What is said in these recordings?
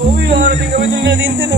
Uy, harating kami din natin din.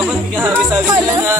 Dapat kahagis-agis mo yan ha.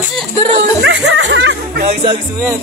Kahagis-agis mo yan.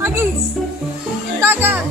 Agis! Taga!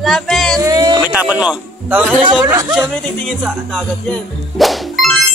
Lapit! May tapon mo. Siyempre titingin sa dagat yan.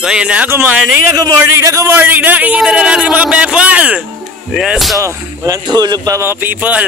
So yun na, good morning na. Kikita na natin yung mga people. Yes, so, walang tulog pa mga people.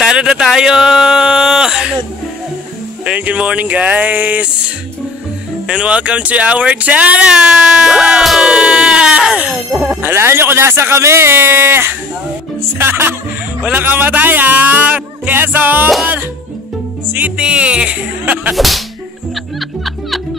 Tara na tayo. And good morning guys. And welcome to our channel. Alam nyo kung nasa kami. Walang kamatayan. Quezon City.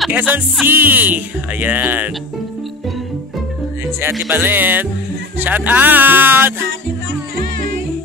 Quezon City. Ayan. Ayan si Ate Balen. Shout out.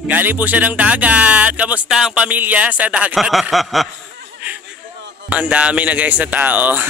Galing po siya ng dagat. Kamusta ang pamilya sa dagat? Ang dami na guys na tao.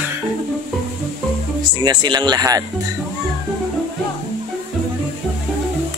Sing na silang lahat.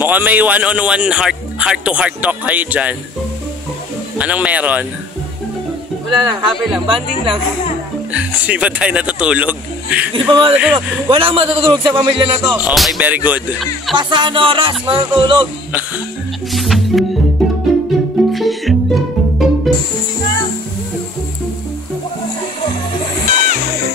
Mukhang may one-on-one heart-to-heart talk kayo dyan. Anong meron? Wala lang, happy lang, banding lang. Di ba tayo natutulog? Hindi pa matutulog. Walang matutulog sa pamilya na to. Okay, very good. Pasaan oras, matutulog.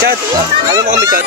Chat, alam mo kami chat?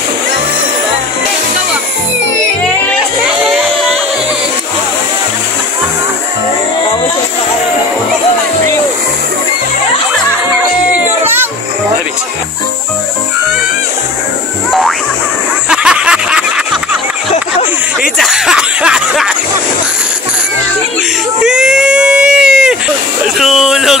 Tulog.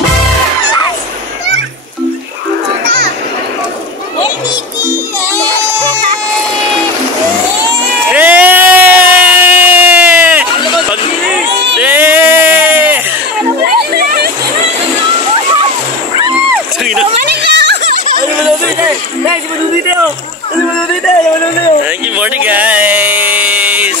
Good morning guys.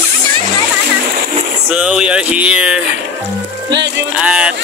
So we are here at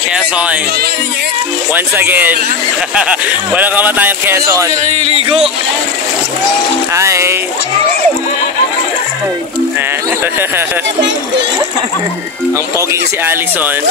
Quezon once again. Walang kamatayang Quezon. Hi. Ang poging si Allison.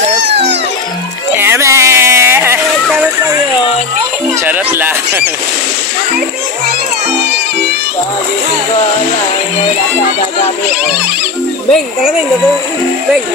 Eme! Charot lang. Beng, kalaming, Beng.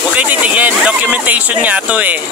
Huwag kayo titigin. Documentation nga to eh.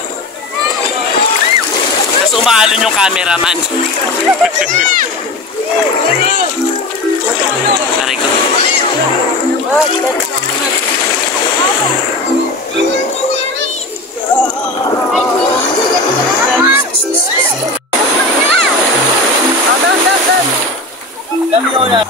Tapos umaalon yung cameraman. Aray ko.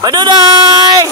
Maduday!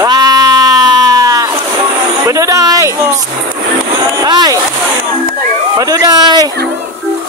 Ah! Maduday! Hi! Maduday!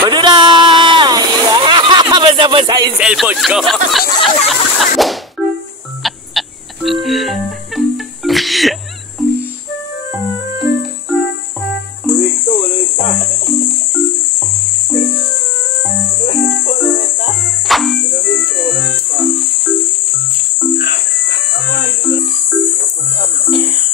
Maduday! Basa-basa yung cellphone ko.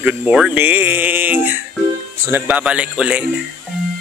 Good morning! So nagbabalik uli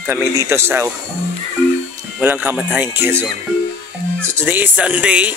kami dito sa Walang Kamatayang Quezon. So today is Sunday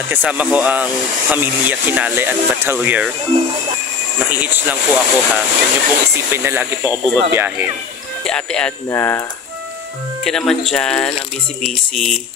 at kasama ko ang pamilya Kinale at Batalier. Naki-hitch lang po ako ha. Huwag niyo pong isipin na lagi po ako bumabiyahe. Si Ate Adna, ka naman dyan, ang busy-busy.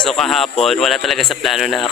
So kahapon, wala talaga sa plano na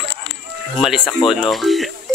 umalis ako, no?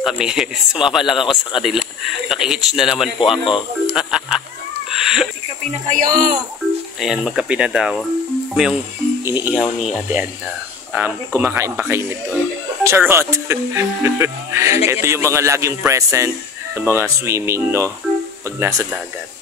Kami, sumama lang ako sa kanila. Naki-hitch na naman po ako. Kape na kayo. Ayan, magkape na daw. Yung iniihaw ni Ate Adna. Kumakain pa kayo nito. Charot! Ito yung mga laging present ng mga swimming, no? Pag nasa dagat.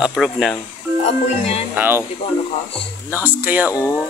Approve ng Apoy niyan. How? Di ba lakas? Lakas kaya, oh.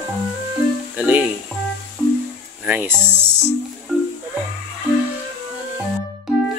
Galing. Nice.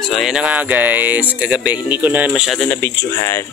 So, ayan na nga, guys. Kagabi, hindi ko na masyado na-videohan.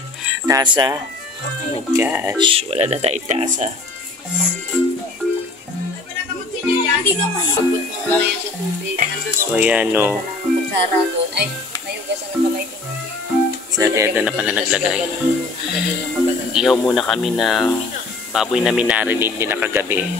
Tasa. Oh my gosh. Wala na tayo tasa. Hindi ka mahigot mo ngayon sa tubig. So, ayan, no. Kutsara doon. Ay, mayugasan ng kamay doon. Sa Ate na pala naglagay. Ihaw muna kami ng baboy na minarinate din na kagabi.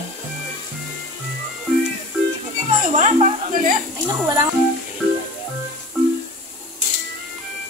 Ay, naku, wala.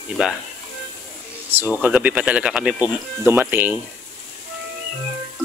Diba? So, kagabi pa talaga kami dumating.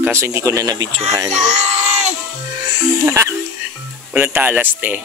Kaso hindi ko na nabidyohan. Walang talas, te.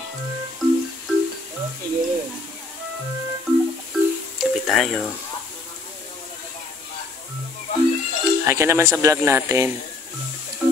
Kape tayo. Hi ka naman sa vlog natin.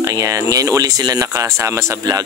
Ayan, ngayon uli sila nakasama sa vlog.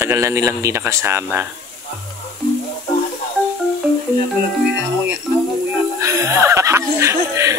Tagal na nilang di nakasama.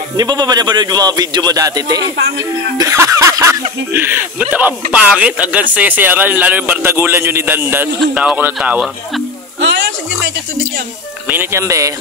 Hindi ba napanood yung mga video mo dati, te? Pangit nga. Ba't naman pangit? Hanggang saya-saya nga, lalo yung bardagulan yun ni Dandan. Tawa ko ng tawa. Sige, may tutudit yan. Mainit yan, be.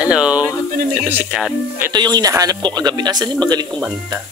Hello. Ito si Kat. Ito yung hinahanap ko kagabi. Asan yung magaling kumanta?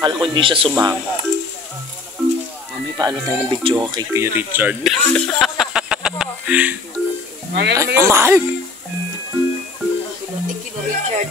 Akala ko hindi siya sumama. Mamay, paano tayo ng video kay Kuya Richard? Ay, ang mahal! Kino Richard,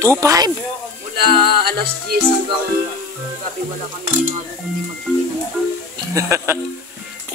2.5? mula alas 10 hanggang gabi wala kami ginagawa kundi magpinay.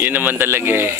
Yun naman talaga eh.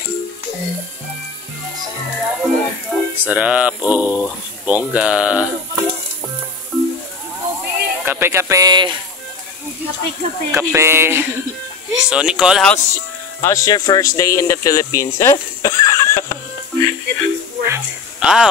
Sarap, oh. Bongga. Kape, kape. Kape. So, Nicole, how's your first day in the Philippines? Huh?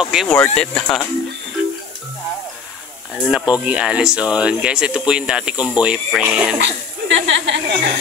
Okay, worth it, ha? Ano na, poging Allison. Guys, ito po yung dati kong boyfriend.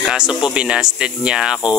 Kaso po, binasted niya ako.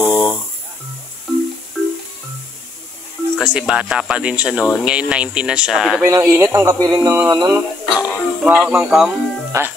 Kasi bata pa din siya noon. Ngayon, 19 na siya. Kape ng init, ang kape rin ng ano, Oo. mahak ng cam. Ay!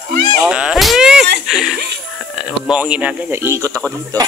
Huwag mo akong ginagaya. Iikot ako dito.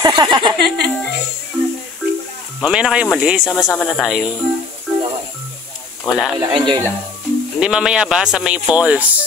Mamaya na kayo mali. Sama-sama na tayo. Wala? Enjoy lang. Hindi, mamaya ba sa may falls?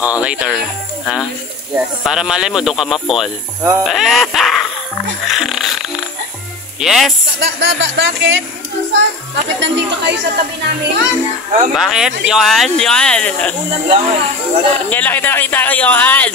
Oo, later. Ha? Yes. Para malay mo, doon ka ma-fall. Yes! Bakit? Bakit nandito kayo sa tabi namin? Bakit? Johan? Johan! Hindi lang kita nakita ka, Johan!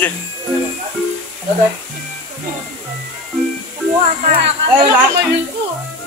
Kuha ka. Ay, wala.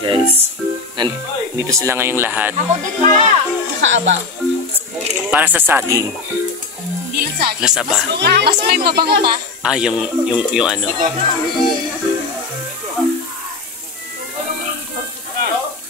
Guys, nandito sila ngayong lahat Ako din na. Nakaabang. para sa saging. Hindi lang sa akin. Nasaba. Mas may mabango pa. Yung ano.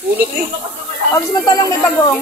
Ulot eh. Pag samantalang may bagong.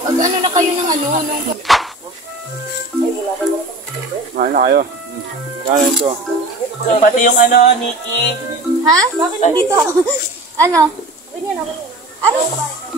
Pag ano na kayo ng ano. Mahal na kayo. Kaya ito. Pati yung ano, Nikki. Ha? Bakit nandito ako? Ano? Ano?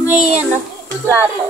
May ano? Plato.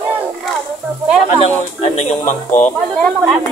Saka ng ano yung mangkok.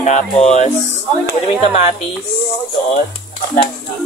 Tapos, pwede mo yung kamatis doon. Naka-plastic.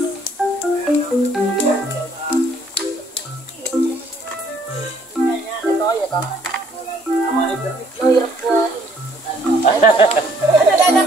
Ano?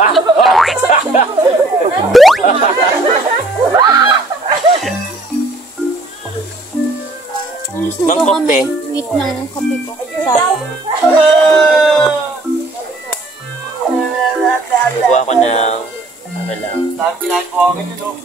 Gusto ko Mangkok, kami. eh. Wait lang ng kape ko. Sorry. Kuha ko ng ano lang,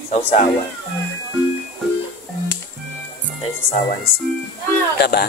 sausawan. Ay, sausawan. Ika ba?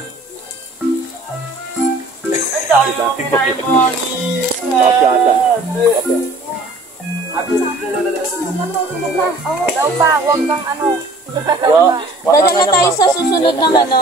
Daw pa, huwag kang ano. Dadala tayo sa susunod ng ano,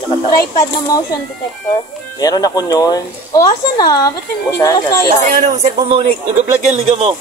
tripod na motion detector. Meron ako nun. O, asa na? Ba't hindi nila Kasi saya? ano, cellphone mo, Nick. Nag-vlog yan, liga mo.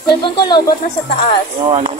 Cellphone ko lowbat na sa taas. Ano ano?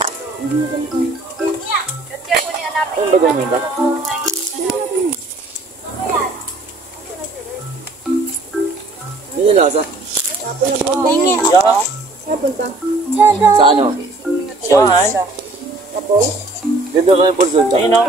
Ano ba ganun ba? Ano yung lasa? Tingi. Sa ano? Yan. Ganda ka yung pulso. Ayun o,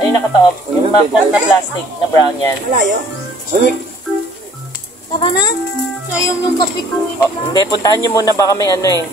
ayun nakataob. Yung mapok na plastic na brown yan. Ano? Tara na. Sayang yung kape ko. Oh, hindi, puntahan niyo muna baka may ano eh.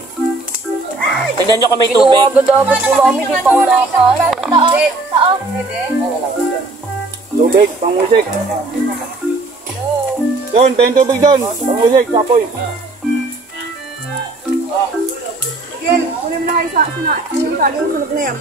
Tignan niyo kung may tubig. Agad-agad po kami, di pa ako nakakain. Tubig, pang musik. Doon, tayong tubig doon. Pang musik, kapoy. Yan, kunin mo na kayo sa yung saging sunog na yan.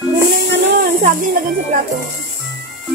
Kunin mo na yung ano, yung saging lagyan sa plato.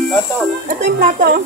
Lato. Ito yung plato.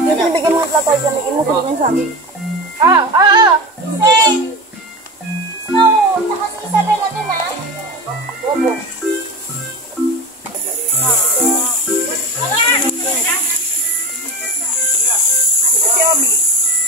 Yung pinibigyan mo yung plato, gamitin mo sunog na yung saging. Same. No, saka si Isabella dun ah.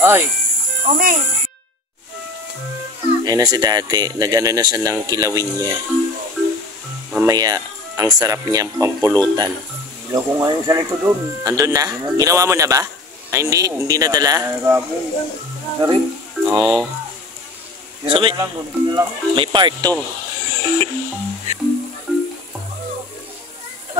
Ay. Omi. Ayun na si dati. Nagano na siya ng kilawin niya. Mamaya, ang sarap niyang pampulutan. Ilaw ko nga yung salito doon. Andun na? Ginawa mo na ba? Ay, hindi nadala? Sarip. Oo. So may part 2.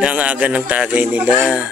Ang aga ng tagay nila.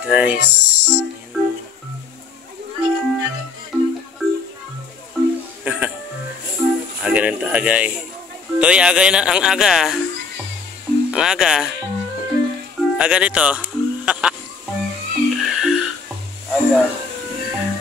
Guys. Aga ng tagay. Toy, aga na, ang aga. Ang aga. Aga nito.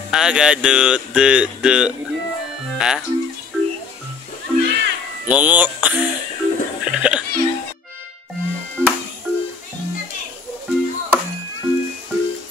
Aga du. Ha? Ngongo.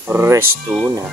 Resto na.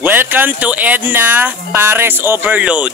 Welcome to Edna Pares Overload.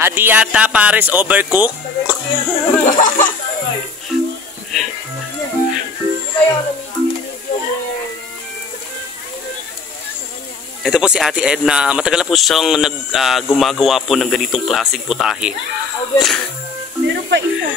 Adiata Pares Overcook. Ito po si Ate Edna. Matagal na po siyang gumagawa po ng ganitong klaseng putahe. Meron pa isa.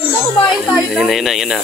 Ito, kumain tayo. Yan na.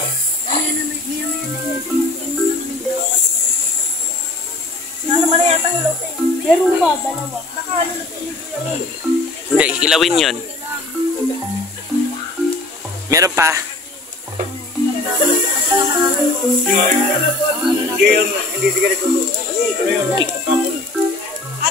Ano naman na yata hilaw tayo? Meron ba? Dalawa. Hindi, ilawin yon. Meron pa.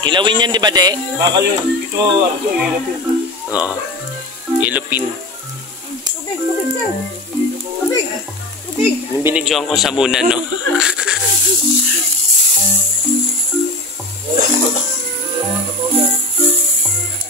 Ilawin yan, di ba, de? Baka yung ito, ano ito, ilupin. Oo. Ilupin. Tubig, sir. Tubig. Yung binidyoan ko sa muna, no?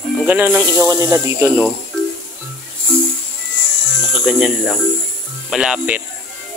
Ang ganda ng igawan nila dito, no? Nakaganyan lang. Malapit.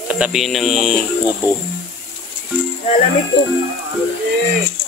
Katabi ng kubo. Lalamig po.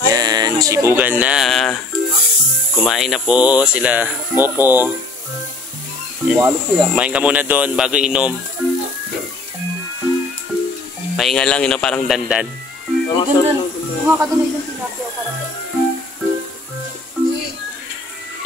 Yan, sibugan na. Kumain na po sila. Popo. Walo sila. Kumain ka muna doon bago inom. Pahinga lang, parang dandan. Kuha ka doon yung sinabi o para sa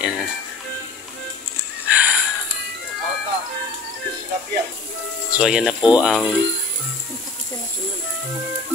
Yan. So, ayan na po ang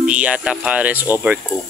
Diata Pares Overcook.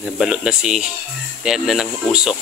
Nabalot na si Edna ng usok.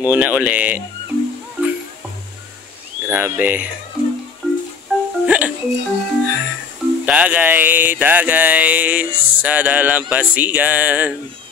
Muna uli. Grabe. Tagay, tagay sa dalampasigan.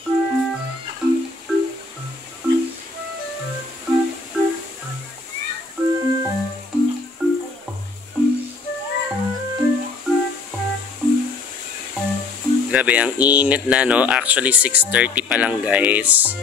Grabe, ang init na, no? Actually, 6:30 pa lang, guys.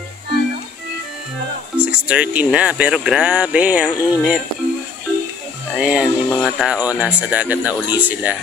6:30 na, pero grabe, ang init. Ayan, yung mga tao nasa dagat na uli sila.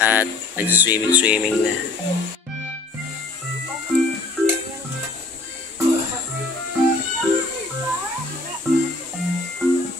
At nag-swimming na.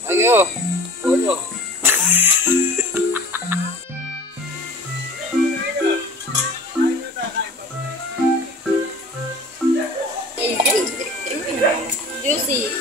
Ayo. Oyo. Juicy.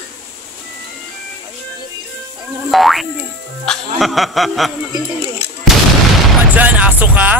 Diyan, aso ka?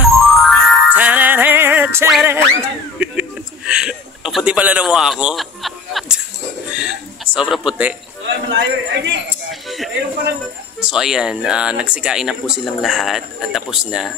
Ang puti pala na mukha ko. Sobrang puti. So ayan, nagsikain na po silang lahat at tapos na.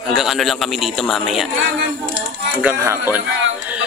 Hanggang ano lang kami dito mamaya. Hanggang hapon.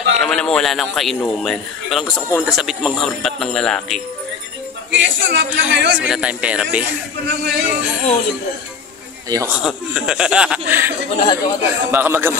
Kaya naman wala na akong kainuman. Parang gusto ko pumunta sa bitmang harbat ng lalaki. Mas wala tayong pera, be. Ayoko. Baka maging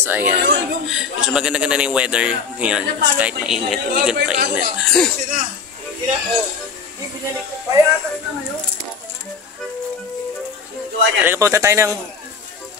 So ayan. Medyo maganda-ganda na yung weather ngayon. Kasi kahit mainit, hindi ganun kainit. Talaga punta tayo ng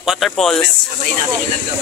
waterfalls. Patayin natin yung langgam.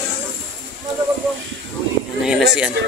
Yun na si ano.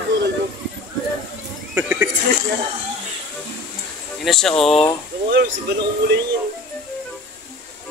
Yun na siya, oh. Hindi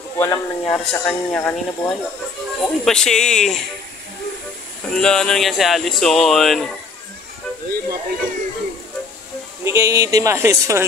ko po alam nangyari sa kanya. Kanina buhay. Okay ba siya eh? Wala, ano nangyari si Allison? Hindi kayo itim, Allison.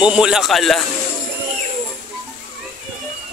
Mumula ka lang.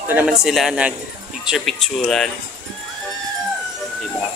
Ito naman sila nag-picture-picturan. Diba?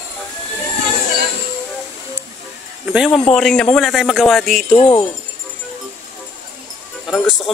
Ano ba yung boring naman? Wala tayong magawa dito. Parang gusto ko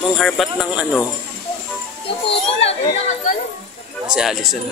mangharbat ng ano. Si Allison.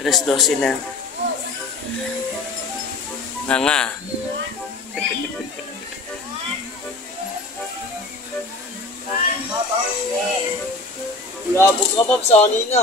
Alas 12 na. Nga. Labog ka, Pops, sa kanina.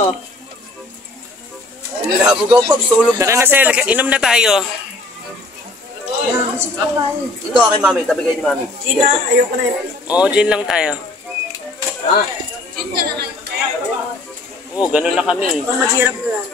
Labog ka, Pops, tulog Tara na, Sel. Inom na tayo. Ito kay Mami, tabi kayo ni Mami. Gina, ayoko na yun. Oo, gin lang tayo. Ah, Oo, ganun na kami. Pang majirap ko lang.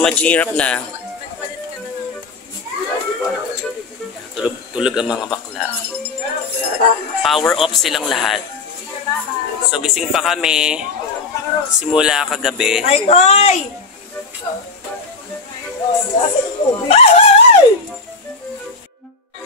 Majirap na. Tulog ang mga bakla. Power off silang lahat. So gising pa kami simula kagabi. Ay, koy!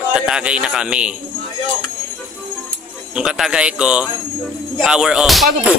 Magtatagay na kami. Yung katagay ko, power off. paano po?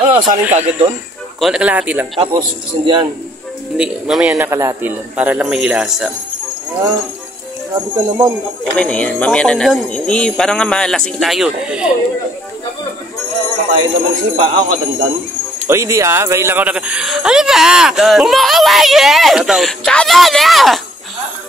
Ano, saling kagad doon? Kalahati lang. Tapos, sindihan. Hindi, mamaya nakalahati lang. Para lang may lasa. Ah, grabe ka naman. Okay na yan. Mamaya na natin. Hindi, parang nga malasing tayo. Kaya naman siya, ako kadandan. O hindi ah, kailan ko na... Ano ba? Dan. Bumakawayin! Shoutout. Tsaka na!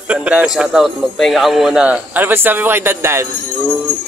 Dandan, shoutout, magpahinga ka muna. Ano ba sabi mo kay Dandan?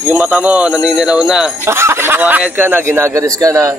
Yung mata mo, naninilaw na. Kumawayad ka na, ginagalis ka na.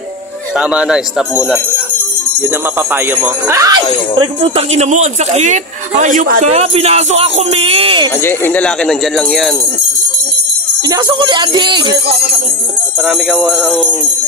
Tama na, stop muna. Yun ang mapapayo mo. Ay! Aray ko putang ina mo, ang sakit! Hayop ka! Pinasok ako, me! Andiyan, yung lalaki, nandyan lang yan. Pinasok ko ni Adig! Parami ka mo ng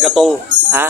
gatong. Ha?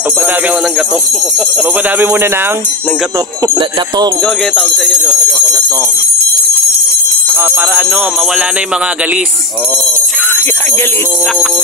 Parami ka mo ng gatong. Magpadami muna ng... ng gatong. Datong. Ito, kaya tawag sa inyo, di ba? Datong. Saka para ano, mawala na yung mga galis. Oo. Galis.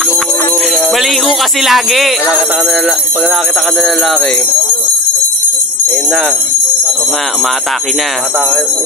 Lulo na. Maligo kasi lagi. Pag nakita ka na lalaki, ayun na. Oo nga, umaatake na.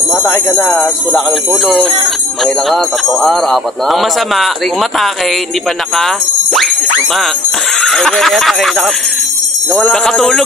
Umatake ka na, sula ka ng tulog, mangilang ka, 3 araw, 4 na araw. Ang masama, umatake, hindi pa nakatulog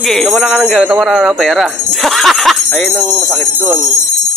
eh. Nawala ka ng gamit, nawala ka ng pera. Ayun ang masakit dun.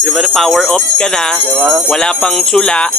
Diba, power off ka na, diba? wala pang tsula,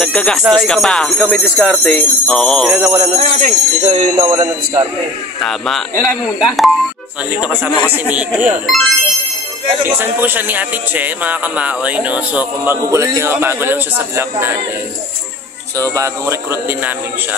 nagkagastos ka pa. Ikaw may diskarte. Oo. Ikaw yung nawalan ng diskarte. Tama. So, dito kasama ko si Nikki. Pinsan po siya ni Ate Che, mga kamaoy, no? So, kung magugulat nyo, bago lang siya sa vlog natin. So, bagong recruit din namin siya.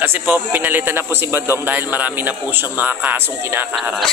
Kasi po, pinalitan na po si Badong dahil marami na po siyang mga kasong kinakaharap.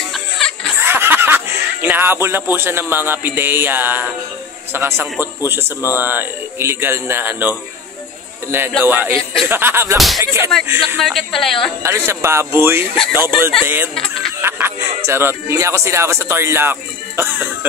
Inahabol na po siya ng mga pideya. Saka sangkot po siya sa mga illegal na na gawain. Black market. Black market pala yun. Ano siya, baboy? Double dead? Charot. Hindi ako sinama sa Torlock.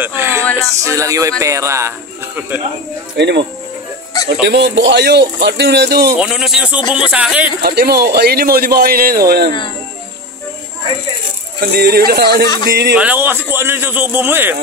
Wala. Siya lang yung may pera. Ayun mo. Arte mo, bukayo. Arte mo na ito. Ano na sinusubo mo sa akin? Arte mo, kainin mo, di ba kainin? O, yan. Handiri, wala ka handiri. Kala ko kasi kung ano yung sinusubo mo eh.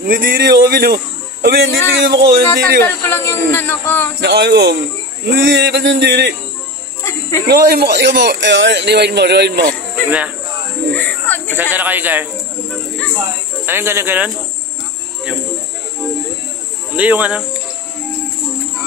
Handiri, o, Abilo. Abi, handiri ka mo ko, handiri. Natanggal ko lang yung nano ko. Nakayom. Handiri, ba't handiri? Gawain mo, ikaw mo. Rewind mo. Huwag na. Masasya na kayo, Gar. Ano yung gano'n? Hindi yung ano.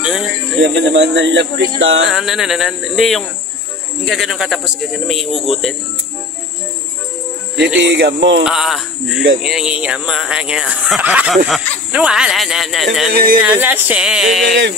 Ayan mo naman, nalapit na. Hindi yung gaganon ka tapos gaganon may ihugutin. Titigan mo. Nginginga mo. Wala na lasing.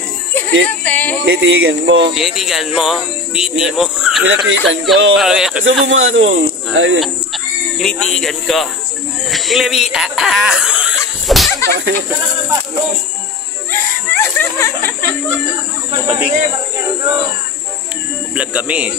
Titigan mo. Tinitigan mo. Titi mo. Nilapitan ko. Subo mo ano. Tinitigan ko. Ilabi. Mabadig. Vlog kami.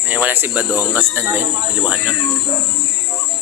Ngayon wala si Badong kasi ano yun, maliwanag.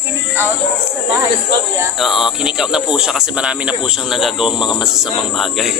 Kinik out sa bahay ni Kuya. Oo, kinik out na po siya kasi marami na po siyang nagagawang mga masasamang bagay.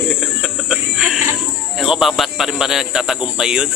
Ewan ko ba, ba't pa rin ba na nagtatagumpay yun?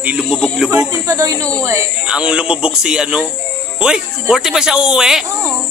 Hindi lumubog-lubog. Hindi pa daw inuwi. Ang lumubog si ano. Uy, 40 pa siya uuwi? Oo.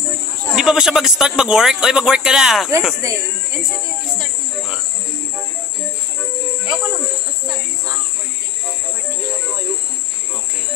Di ba siya mag-start mag-work? Uy, mag-work ka na. Wednesday yung start na. Ewan ko lang. Basta sa 14 siya. Okay.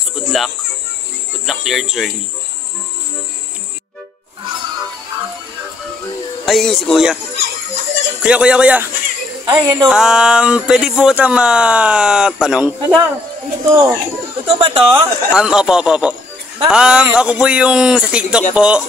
So, good luck. Good luck to your journey. Ay, si Kuya. Kuya. Ay, hello. Pwede po ito matanong? Hello. Ito. Ito ba to? Opo. Ako po yung sa TikTok po.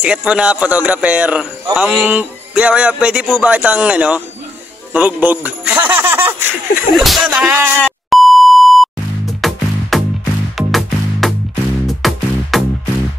Sikat po na photographer. Kuya, pwede po ba itang mabugbog? Gusto na.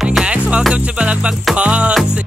Hey guys, welcome to Balagbag Falls.